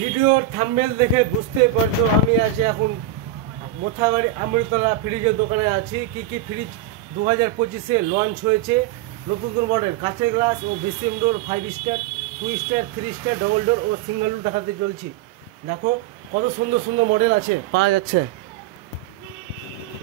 ভিডিওর থাম্বনেল দেখে বুঝতে পারছো আমি আছি এখন মোথাবাড়ি আমৃতলা ফ্রিজের দোকানে আছি। কি ফ্রিজ 2025-এ লঞ্চ হয়েছে, নতুন মডেল, কাঁচের গ্লাস ও VCM door, 5 star, 2 star, 3 star, double door ও সিঙ্গেল ডোর দেখাতে চলছি। দেখো কত সুন্দর সুন্দর মডেল আছে, পাওয়া যাচ্ছে।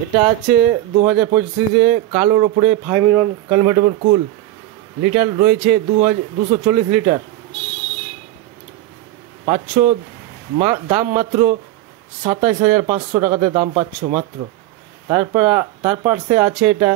এটা আছে 2025-এ কালোর ওপরে 5-in-1 কনভার্টেবল কুল, লিটার রয়েছে 240 লিটার, পাচ্ছ দাম মাত্র 27,500 টাকাতে দাম পাচ্ছ মাত্র। তারপর সে আছে এটা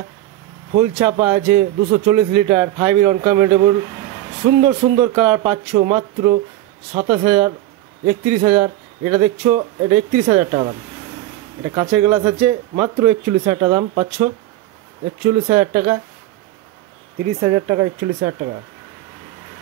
ফুল ছাপা আছে 240 লিটার, 5-in-1 কনভার্টেবল, সুন্দর সুন্দর কালার পাচ্ছ মাত্র 27,000, 31,000। এটা দেখছো, এটা 31,000 টাকা দাম। এটা কাঁচের গ্লাস আছে মাত্র 41,000 টাকা দাম পাচ্ছ, 41,000 টাকা, 30,000 টাকা, 41,000 টাকা।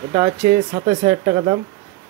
এটা আছে 27,000 টাকা দাম,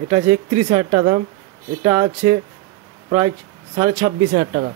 এটা আছে 31,000 টাকা দাম, এটা আছে প্রায় 26,500 টাকা।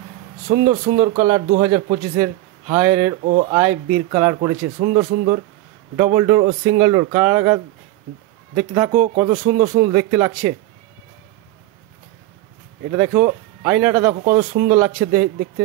সুন্দর সুন্দর কালার 2025-এর হায়ারের ও আইবির কালার করেছে, সুন্দর সুন্দর ডবল ডোর ও সিঙ্গেল ডোর কালার। দেখতে থাকো কত সুন্দর সুন্দর দেখতে লাগছে। এটা দেখো, আয়নাটা দেখো কত সুন্দর লাগছে দেখতে,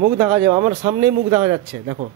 মুখ দেখা যাবে, আমার সামনেই মুখ দেখা যাচ্ছে। দেখো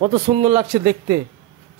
কত সুন্দর লাগছে দেখতে,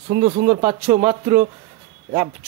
সুন্দর সুন্দর পাচ্ছ মাত্র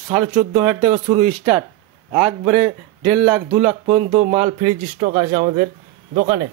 14,500 থেকে শুরু স্টার্ট, একবারে 1.5 লাখ 2 লাখ পর্যন্ত মাল ফ্রিজ স্টক আছে আমাদের দোকানে।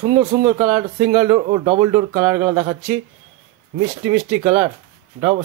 সুন্দর সুন্দর কালার, সিঙ্গেল ডোর ও ডবল ডোর কালারগুলো দেখাচ্ছি, মিষ্টি মিষ্টি কালার,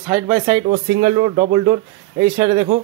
সাইড বাই সাইড ও সিঙ্গেল ডোর ডবল ডোর। এই সাইডে দেখো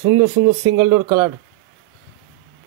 সুন্দর সুন্দর সিঙ্গেল ডোর কালার,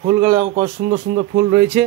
ফুলগুলো দেখো কত সুন্দর সুন্দর ফুল রয়েছে,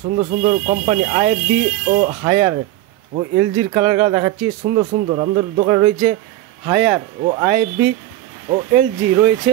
সুন্দর সুন্দর কোম্পানি আইএফবি ও হায়ার ও এলজির কালারগুলো দেখাচ্ছি, সুন্দর সুন্দর। আমাদের দোকানে রয়েছে হায়ার ও আইএফবি ও এলজি, রয়েছে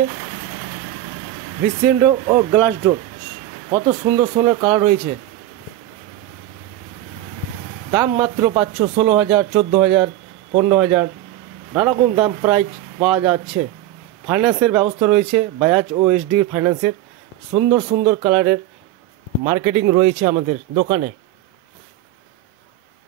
ভিসিএম ডোর ও গ্লাস ডোর, কত সুন্দর সুন্দর কালার রয়েছে। দাম মাত্র পাচ্ছ 16,000, 14,000, 15,000, নানারকম দাম প্রাইস পাওয়া যাচ্ছে। ফাইন্যান্সের ব্যবস্থা রয়েছে, বাজাজ ও এইচডির ফাইন্যান্সের। সুন্দর সুন্দর কালারের মার্কেটিং রয়েছে আমাদের দোকানে।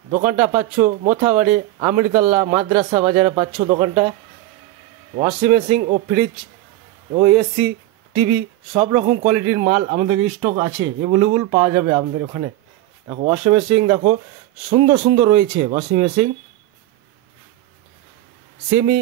দোকানটা পাচ্ছ মোথাবাড়ি আমৃতলা মাদ্রাসা বাজারে পাচ্ছ দোকানটা। ওয়াশিং মেশিন ও ফ্রিজ ও এসি, টিভি সব রকম কোয়ালিটির মাল আমাদের স্টক আছে, অ্যাভেলেবল পাওয়া যাবে আমাদের ওখানে। দেখো ওয়াশিং মেশিন দেখো সুন্দর সুন্দর রয়েছে, ওয়াশিং মেশিন সেমি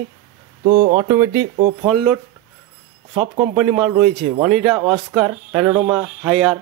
তো অটোমেটিক ও ফ্রন্ট লোড সব কোম্পানি মাল রয়েছে, ওয়ানিডা, অস্কার, প্যানোরামা, হায়ার,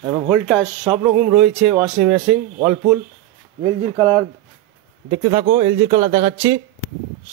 তারপর ভোল্টাস সব রকম রয়েছে ওয়াশিং মেশিন। ওয়ালপুল, এলজির কালার দেখতে থাকো, এলজির কালার দেখাচ্ছি,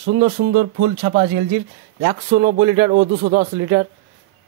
সুন্দর সুন্দর ফুল ছাপা আছে এলজির, 190 লিটার ও 210 লিটার,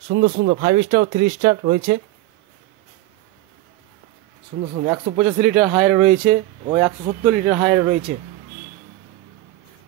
সুন্দর সুন্দর 5 স্টার ও 3 স্টার রয়েছে, সুন্দর সুন্দর 185 লিটার হায়ার রয়েছে ও 170 লিটার হায়ার রয়েছে।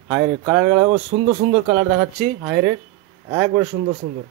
হায়ারের কালার সুন্দর সুন্দর কালার দেখাচ্ছি, হায়ারের একবারে সুন্দর সুন্দর,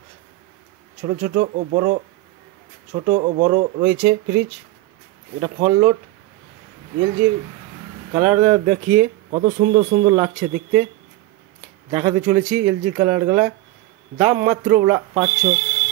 ছোট ছোট ও বড় রয়েছে ফ্রিজ। এটা ফ্রন্ট লোড এলজির কালার দেখিয়ে কত সুন্দর সুন্দর লাগছে দেখতে, দেখাতে চলেছি এলজির কালারগুলা। দাম মাত্র পাচ্ছ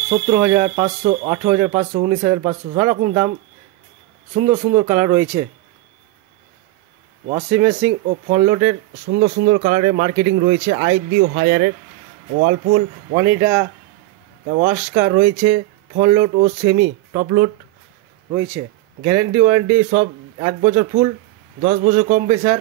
17,500, 18,500, 19,500, সবরকম দাম, সুন্দর সুন্দর কালার রয়েছে। ওয়াশিং মেশিন ও ফ্রন্ট লোডের সুন্দর সুন্দর কালারের মার্কেটিং রয়েছে, আইবি ও হায়ারের। ওয়ালপুল, ওয়ানিডা, ওয়াস্কার রয়েছে, ফ্রন্ট লোড ও সেমি টপ লোড রয়েছে। গ্যারেন্টি ওয়ারেন্টি সব 1 বছর ফুল, 10 বছর কম্প্রেসার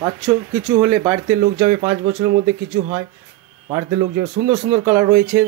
পাচ্ছ। কিছু হলে বাড়িতে লোক যাবে, 5 বছরের মধ্যে কিছু হয় বাড়িতে লোক যাবে। সুন্দর সুন্দর কালার রয়েছে,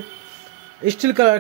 স্টিল কালার,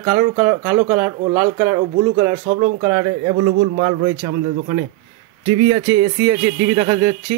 কালো কালার ও লাল কালার ও ব্লু কালার সব রকম কালারের অ্যাভেলেবল মাল রয়েছে আমাদের দোকানে। টিভি আছে, এসি আছে, টিভি দেখাতে যাচ্ছি,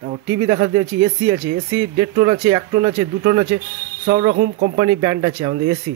তারপর টিভি দেখাতে যাচ্ছি, এসি আছে, এসি 1.5 টন আছে, 1 টন আছে, 2 টন আছে, সব রকম কোম্পানি ব্র্যান্ড আছে আমাদের এসি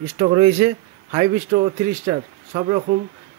স্টক রয়েছে। 5 স্টার ও 3 স্টার সব রকম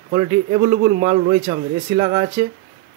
কোয়ালিটি অ্যাভেলেবল মাল রয়েছে আমাদের, এসি লাগা আছে,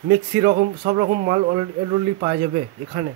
মিক্সি রকম সব রকম মাল অলরেডি পাওয়া যাবে এখানে।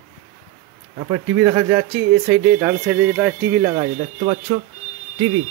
তারপরে টিভি দেখা যাচ্ছি, এ সাইডে ডান সাইডে যেটা টিভি লাগা আছে দেখতে পাচ্ছ টিভি।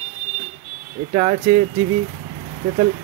এটা আছে টিভি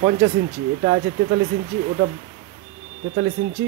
50 ইঞ্চি, এটা আছে 43 ইঞ্চি, ওটা 43 ইঞ্চি,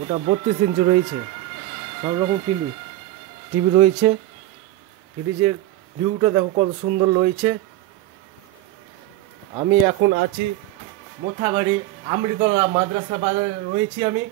ওটা 32 ইঞ্চি রয়েছে, সব রকম টিভি রয়েছে। ফ্রিজের ভিউটা দেখো কত সুন্দর রয়েছে। আমি এখন আছি মোথাবাড়ি আমৃতলা মাদ্রাসা বাজারে রয়েছি আমি।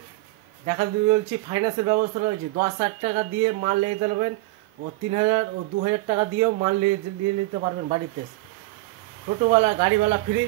দেখা দিয়ে বলছি ফাইন্যান্সের ব্যবস্থা রয়েছে, 10,000 টাকা দিয়ে মাল নিয়ে যেতে পারবেন, ও 3,000 ও 2,000 টাকা দিয়েও মাল নিয়ে নিতে পারবেন বাড়িতে। টোটোওয়ালা গাড়িওয়ালা ফ্রি।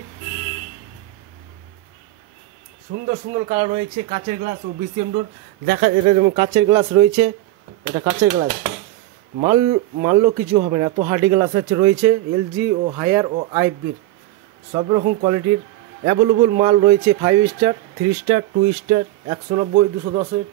সুন্দর সুন্দর কালার রয়েছে, কাচের গ্লাস ও বিসিএম ডোর। দেখা, এটা যেমন কাচের গ্লাস রয়েছে, এটা কাচের গ্লাস মারলেও কিছু হবে না, এত হার্ডি গ্লাস আছে রয়েছে। এলজি ও হায়ার ও আইবির সব রকম কোয়ালিটির অ্যাভেলেবল মাল রয়েছে। 5 star, 3 star, 2 star, 190, 210,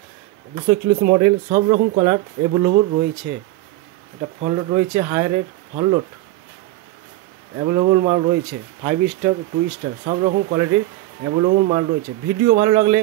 200 kilo model, সব রকম কালার অ্যাভেলেবল রয়েছে। এটা ফনলোড রয়েছে, হায়ারের ফনলোড অ্যাভেলেবল মাল রয়েছে। 5 স্টার, 2 স্টার, সব রকম কোয়ালিটির অ্যাভেলেবল মাল রয়েছে। ভিডিও ভালো লাগলে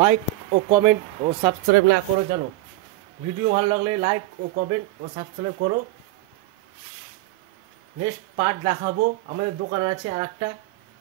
লাইক ও কমেন্ট ও সাবস্ক্রাইব না করো জানো। ভিডিও ভালো লাগলে লাইক ও কমেন্ট ও সাবস্ক্রাইব করো। নেক্সট পার্ট দেখাবো। আমাদের দোকান আছে আর একটা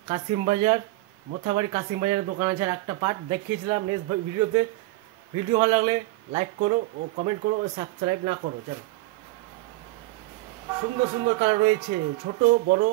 কাশিমবাজার, মোথাবাড়ি কাশিমবাজারের দোকান আছে আর একটা পার্ট দেখিয়েছিলাম নেক্সট ভিডিওতে। ভিডিও ভালো লাগলে লাইক করো ও কমেন্ট করো ও সাবস্ক্রাইব না করো জানো। সুন্দর সুন্দর কালার রয়েছে, ছোট বড়,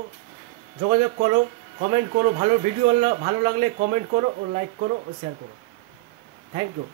যোগাযোগ করো, কমেন্ট করো। ভালো ভিডিও ভালো লাগলে কমেন্ট করো ও লাইক করো ও শেয়ার করো। Thank you.